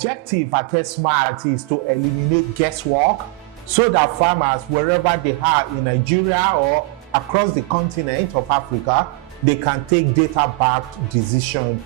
objective at Smart is to eliminate guesswork so that farmers, wherever they are in Nigeria or across the continent of Africa, they can take data-backed decisions.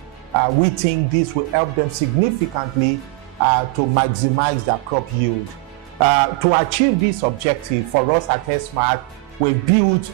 We think this will help them significantly to maximize their crop yield. To achieve this objective, for us at Smart, we built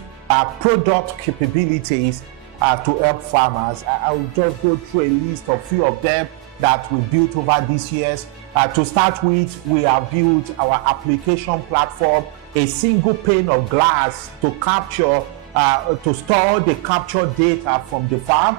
product capabilities to help farmers. I will just go through a list of few of them that we built over these years. To start with, we have built our application platform, a single pane of glass to capture, to store the captured data from the farm,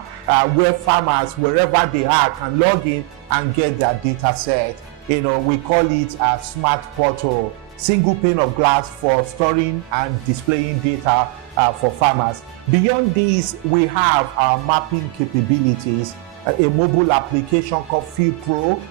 where farmers, wherever they are, can log in and get their data set. We call it a Smart Portal, single pane of glass for storing and displaying data for farmers. Beyond this, we have our mapping capabilities, a mobile application called FieldPro.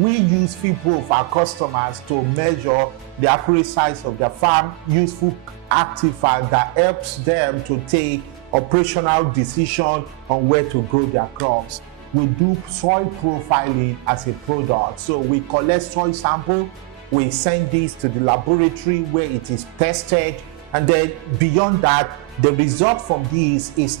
We use FieldPro for our customers to measure the accurate size of their farm, useful artifact that helps them to take operational decisions on where to grow their crops. We do soil profiling as a product. So we collect soil sample, we send this to the laboratory where it is tested, and then beyond that, the result from this is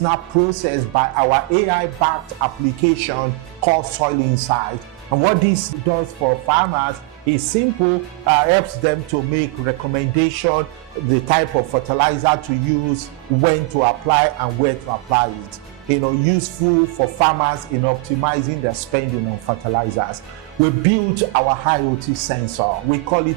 now processed by our AI-backed application called Soil Insight. And what this does for farmers is simple, helps them to make recommendation, the type of fertilizer to use, when to apply and where to apply it. Useful for farmers in optimizing their spending on fertilizers. We built our IoT sensor. We call it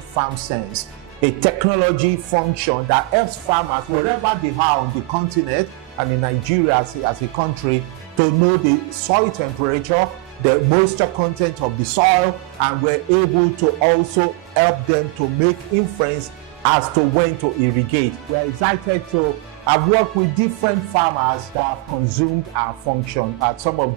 FarmSense, a technology function that helps farmers wherever they are on the continent and in Nigeria as a country to know the soil temperature, the moisture content of the soil, and we're able to also help them to make inference as to when to irrigate. We're excited to have worked with different farmers that have consumed our function. Some of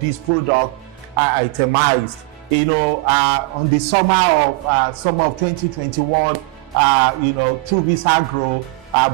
these products are itemized. On the summer of 2021, Truvis Agro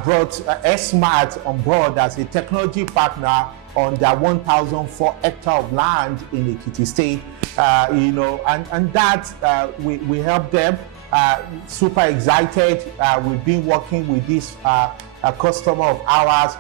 brought Smart on board as a technology partner on their 1,004 hectares of land in Ekiti State, and that we helped them. Super excited. We've been working with this customer of ours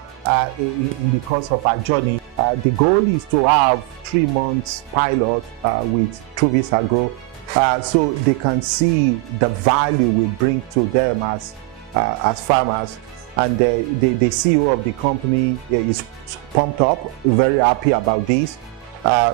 in the course of our journey. The goal is to have 3 months pilot with Truvis Agro, so they can see the value we bring to them as farmers. And the CEO of the company is pumped up, very happy about this.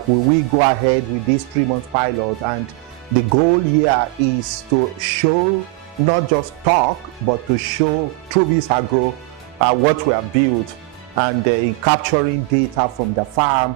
We will go ahead with this 3-month pilot, and the goal here is to show, not just talk, but to show Truvis Agro what we have built, and in capturing data from the farm,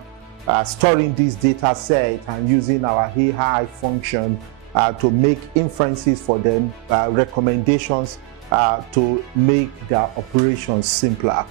storing this data set and using our AI function to make inferences for them, recommendations to make their operations simpler.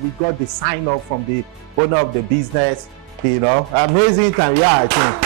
We got the sign off from the owner of the business, amazing time. Yeah, I think.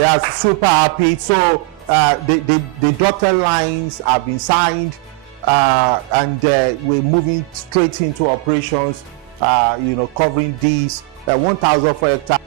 Yeah, super happy. So the dotted lines have been signed, and we're moving straight into operations. Covering these 1,004 hectares.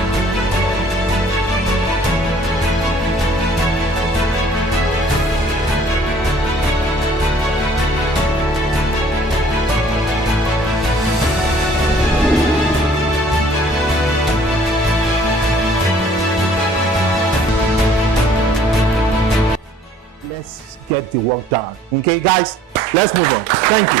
get the work done. Okay, guys, let's move on. Thank you.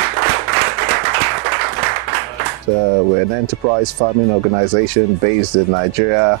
We're an enterprise farming organization based in Nigeria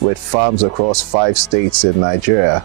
with farms across 5 states in Nigeria.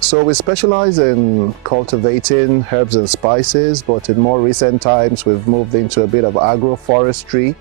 So we specialize in cultivating herbs and spices, but in more recent times we've moved into a bit of agroforestry.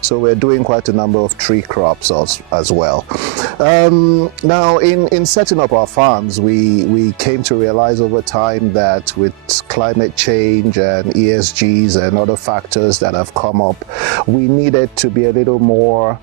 So we're doing quite a number of tree crops as well. Now in setting up our farms, we came to realize over time that with climate change and ESGs and other factors that have come up, we needed to be a little more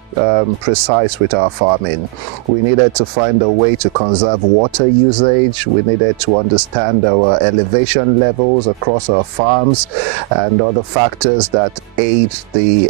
precise with our farming. We needed to find a way to conserve water usage. We needed to understand our elevation levels across our farms and other factors that aid the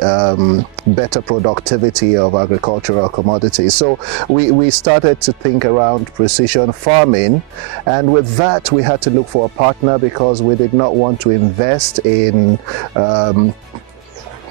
better productivity of agricultural commodities. So we started to think around precision farming, and with that we had to look for a partner because we did not want to invest in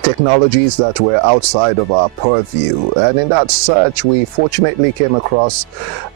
technologies that were outside of our purview. And in that search we fortunately came across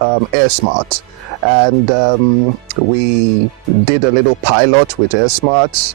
AirSmart. And we did a little pilot with AirSmart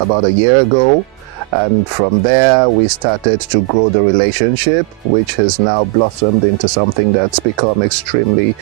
about a year ago. And from there, we started to grow the relationship, which has now blossomed into something that's become extremely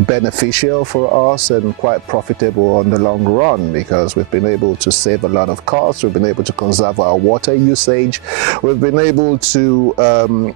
beneficial for us and quite profitable on the long run, because we've been able to save a lot of costs, we've been able to conserve our water usage, we've been able to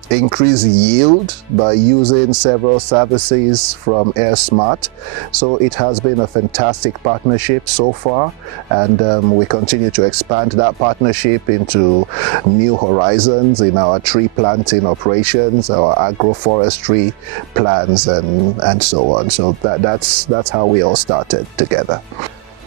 increase yield by using several services from AirSmart. So it has been a fantastic partnership so far, and we continue to expand that partnership into new horizons in our tree planting operations, our agroforestry plans, and so on. So that's how we all started together.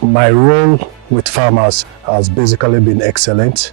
My role with farmers has basically been excellent.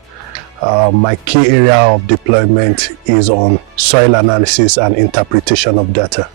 My key area of deployment is on soil analysis and interpretation of data.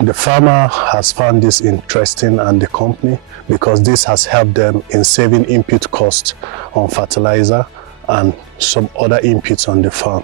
The farmer has found this interesting, and the company, because this has helped them in saving input costs on fertilizer and some other inputs on the farm.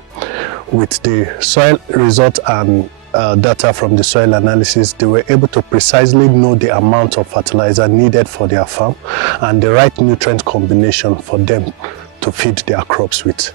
With the soil result and data from the soil analysis, they were able to precisely know the amount of fertilizer needed for their farm and the right nutrient combination for them to feed their crops with.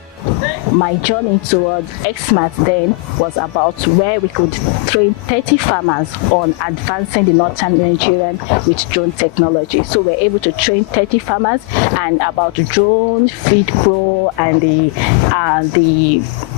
My journey toward AirSmart then was about where we could train 30 farmers on advancing the northern Nigerian with drone technology. So we're able to train 30 farmers and about drone, feed pro, and the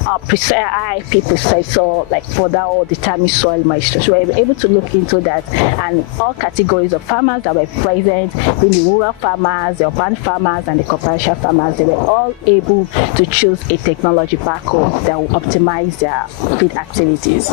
IIP processor, like for that or determine soil moisture. So we were able to look into that, and all categories of farmers that were present, in the rural farmers, the urban farmers, and the commercial farmers, they were all able to choose a technology backbone that will optimize their feed activities.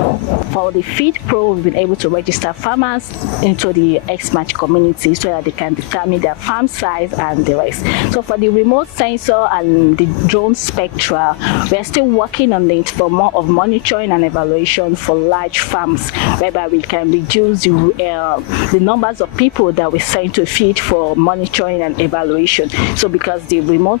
For the Feed Pro, we've been able to register farmers into the AirSmart community so that they can determine their farm size and the rest. So for the remote sensor and the drone spectra, we're still working on it for more of monitoring and evaluation for large farms, whereby we can reduce the numbers of people that we send to feed for monitoring and evaluation. So because the remote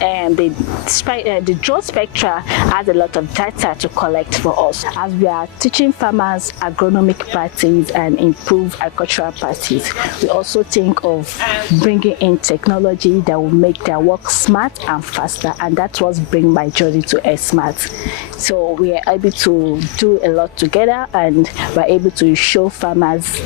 and the drone spectra has a lot of data to collect for us, as we are teaching farmers agronomic practice and improve agricultural practice. We also think of bringing in technology that will make their work smart and faster, and that's what's bringing my journey to AirSmart. So we are able to do a lot together, and we're able to show farmers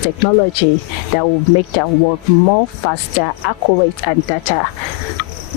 technology that will make their work more faster, accurate, and data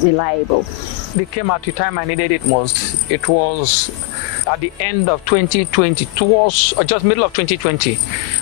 reliable. They came at the time I needed it most. It was at the end of 2020, towards just middle of 2020,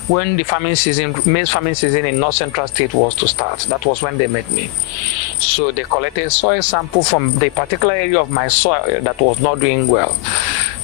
when the farming season, maize farming season in North Central State was to start. That was when they met me. So they collected soil sample from the particular area of my soil that was not doing well.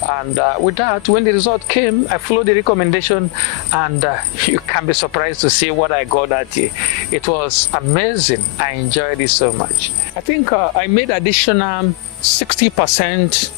And with that, when the result came, I followed the recommendation, and you can be surprised to see what I got that year. It was amazing. I enjoyed it so much. I think I made additional 60%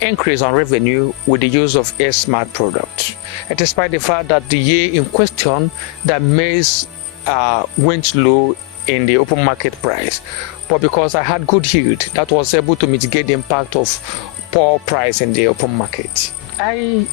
increase on revenue with the use of AirSmart product. And despite the fact that the year in question, the maize went low in the open market price, but because I had good yield, that was able to mitigate the impact of poor price in the open market. I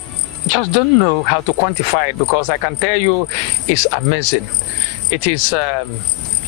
just don't know how to quantify it, because I can tell you it's amazing. It is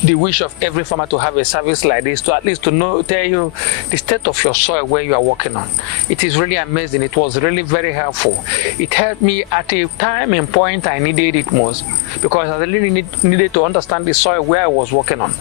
the wish of every farmer to have a service like this, to at least to know, tell you the state of your soil where you are working on. It is really amazing. It was really very helpful. It helped me at a time and point I needed it most, because I really needed to understand the soil where I was working on.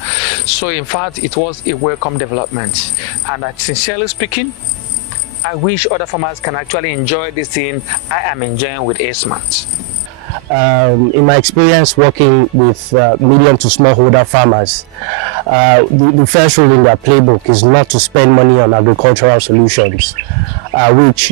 So in fact, it was a welcome development. And sincerely speaking, I wish other farmers can actually enjoy this thing I am enjoying with A-Smart. In my experience working with medium to smallholder farmers, the first rule in their playbook is not to spend money on agricultural solutions, which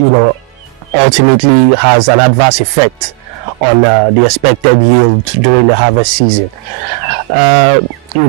ultimately has an adverse effect on the expected yield during the harvest season.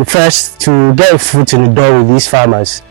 First, to get a foot in the door with these farmers,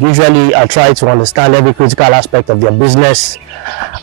usually I try to understand every critical aspect of their business,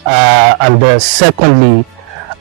and secondly,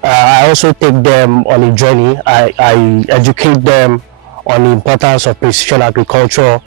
I also take them on a journey. I educate them on the importance of precision agriculture,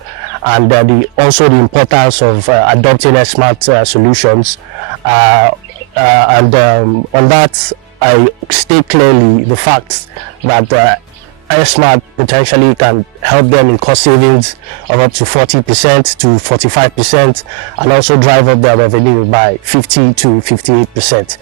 and also the importance of adopting A-Smart solutions. On that, I state clearly the fact that A-Smart potentially can help them in cost savings of up to 40% to 45%, and also drive up their revenue by 50 to 58%.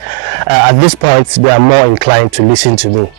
At this point, they are more inclined to listen to me.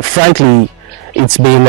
Frankly, it's been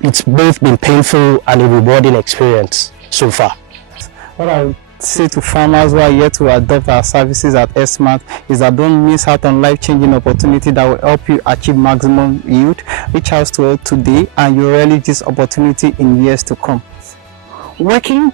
it's both been painful and a rewarding experience so far. What I say to farmers who are yet to adopt our services at A-Smart is that don't miss out on life-changing opportunity that will help you achieve maximum yield. Reach out to us today and you'll relish this opportunity in years to come. Working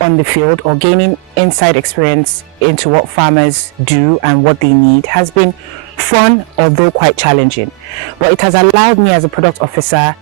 on the field or gaining inside experience into what farmers do and what they need has been fun, although quite challenging. But it has allowed me as a product officer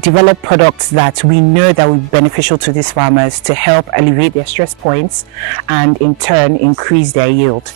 develop products that we know that will be beneficial to these farmers to help alleviate their stress points and in turn increase their yield.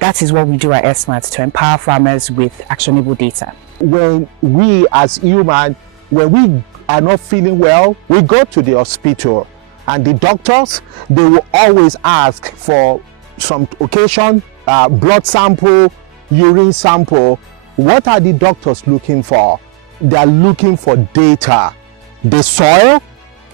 That is what we do at A-Smart, to empower farmers with actionable data. When we as humans, when we are not feeling well, we go to the hospital, and the doctors, they will always ask for some occasion, blood sample, urine sample. What are the doctors looking for? They are looking for data. The soil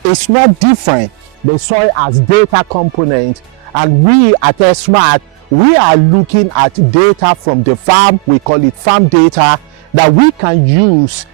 is not different. The soil has data component, and we at A-Smart, we are looking at data from the farm. We call it farm data that we can use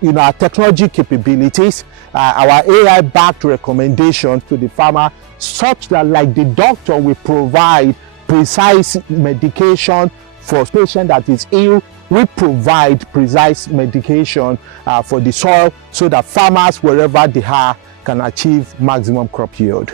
in our technology capabilities, our AI-backed recommendations to the farmer, such that like the doctor will provide precise medication for a patient that is ill. We provide precise medication for the soil so that farmers, wherever they are, can achieve maximum crop yield.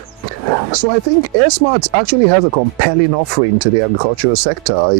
So I think A-Smart actually has a compelling offering to the agricultural sector.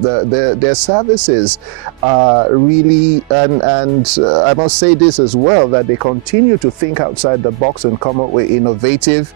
Their services are really, and I must say this as well, that they continue to think outside the box and come up with innovative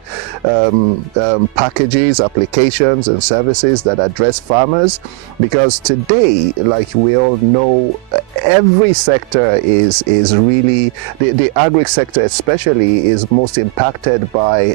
packages, applications and services that address farmers, because today, like we all know, every sector is really, the agri sector especially is most impacted by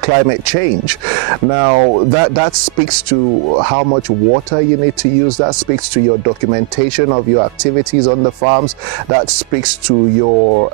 climate change. Now that speaks to how much water you need to use, that speaks to your documentation of your activities on the farms, that speaks to your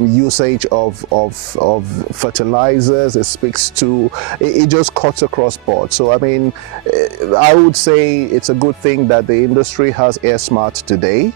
usage of fertilizers, it speaks to, it just cuts across board. So I mean, I would say it's a good thing that the industry has A-Smart today.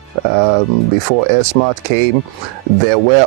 Before A-Smart came, there were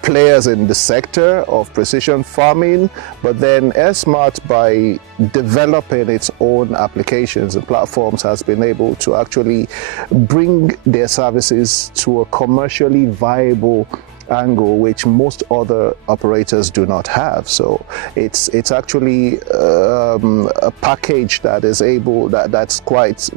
players in the sector of precision farming, but then A-Smart, by developing its own applications and platforms, has been able to actually bring their services to a commercially viable angle, which most other operators do not have. So it's actually a package that is that's quite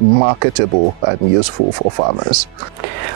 marketable and useful for farmers.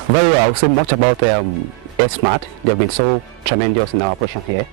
Very well. So much about A-Smart. They've been so tremendous in our operation here,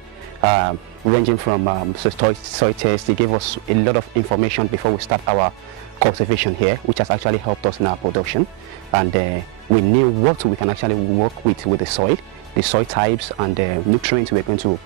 ranging from soil tests. They gave us a lot of information before we start our cultivation here, which has actually helped us in our production. And we knew what we can actually work with the soil types and the nutrients we're going to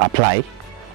apply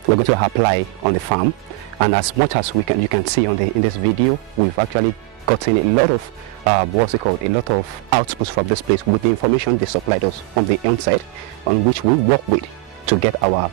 we're going to apply on the farm. And as much as you can see in this video, we've actually gotten a lot of a lot of outputs from this place with the information they supplied us from the onset, on which we work with to get our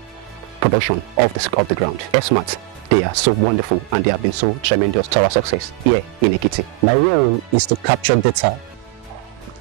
production off the ground. S-Mart, they are so wonderful and they have been so tremendous to our success here in Ekiti. My role is to capture data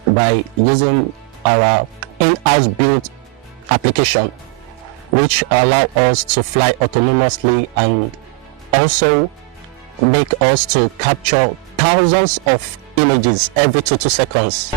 by using our in-house built application, which allow us to fly autonomously and also make us to capture thousands of images every 2 seconds.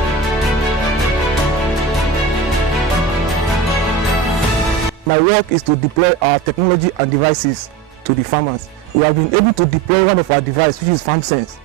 My work is to deploy our technology and devices to the farmers. We have been able to deploy one of our devices, which is FarmSense.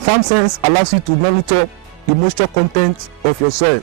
FarmSense allows you to monitor the moisture content of your soil.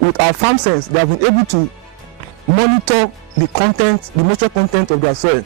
With our FarmSense, they have been able to monitor the moisture content of their soil,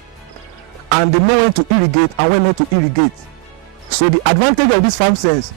and they know when to irrigate and when not to irrigate. So the advantage of this FarmSense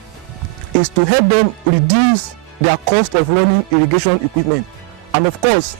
is to help them reduce their cost of running irrigation equipment. And of course,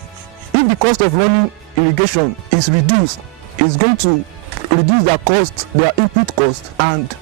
if the cost of running irrigation is reduced, it's going to reduce their cost, their input cost, and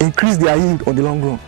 increase their yield on the long run.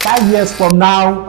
5 years from now,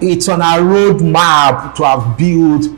it's on our roadmap to have built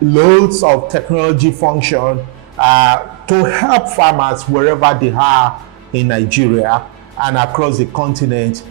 loads of technology function to help farmers wherever they are in Nigeria and across the continent.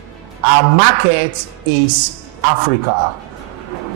Our market is Africa,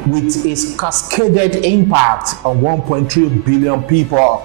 with its cascaded impact on 1.3 billion people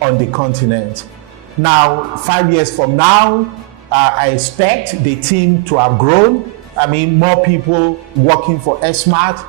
on the continent. Now, 5 years from now, I expect the team to have grown. I mean, more people working for S-Mart.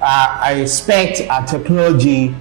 I expect our technology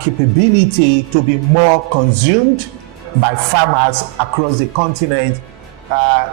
capability to be more consumed by farmers across the continent.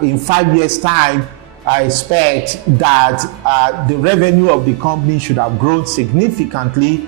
In 5 years' time, I expect that the revenue of the company should have grown significantly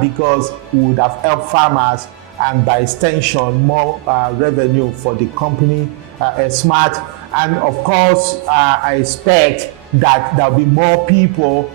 because we would have helped farmers, and by extension, more revenue for the company, S-Mart. And of course, I expect that there'll be more people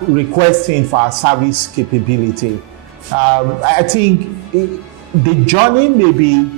requesting for our service capability. I think the journey may be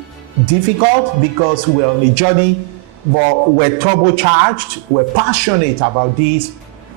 difficult because we're on a journey, but we're turbocharged, we're passionate about this.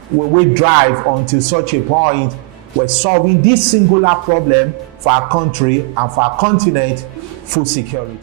We drive until such a point we're solving this singular problem for our country and for our continent, food security.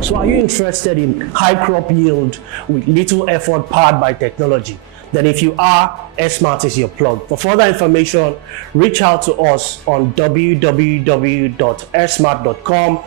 So are you interested in high crop yield with little effort powered by technology? Then if you are, S-Mart is your plug. For further information, reach out to us on www.smart.com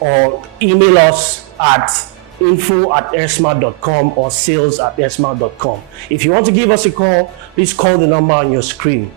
or email us at info@smart.com or sales@smart.com. If you want to give us a call, please call the number on your screen.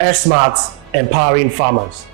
S-Mart, empowering farmers.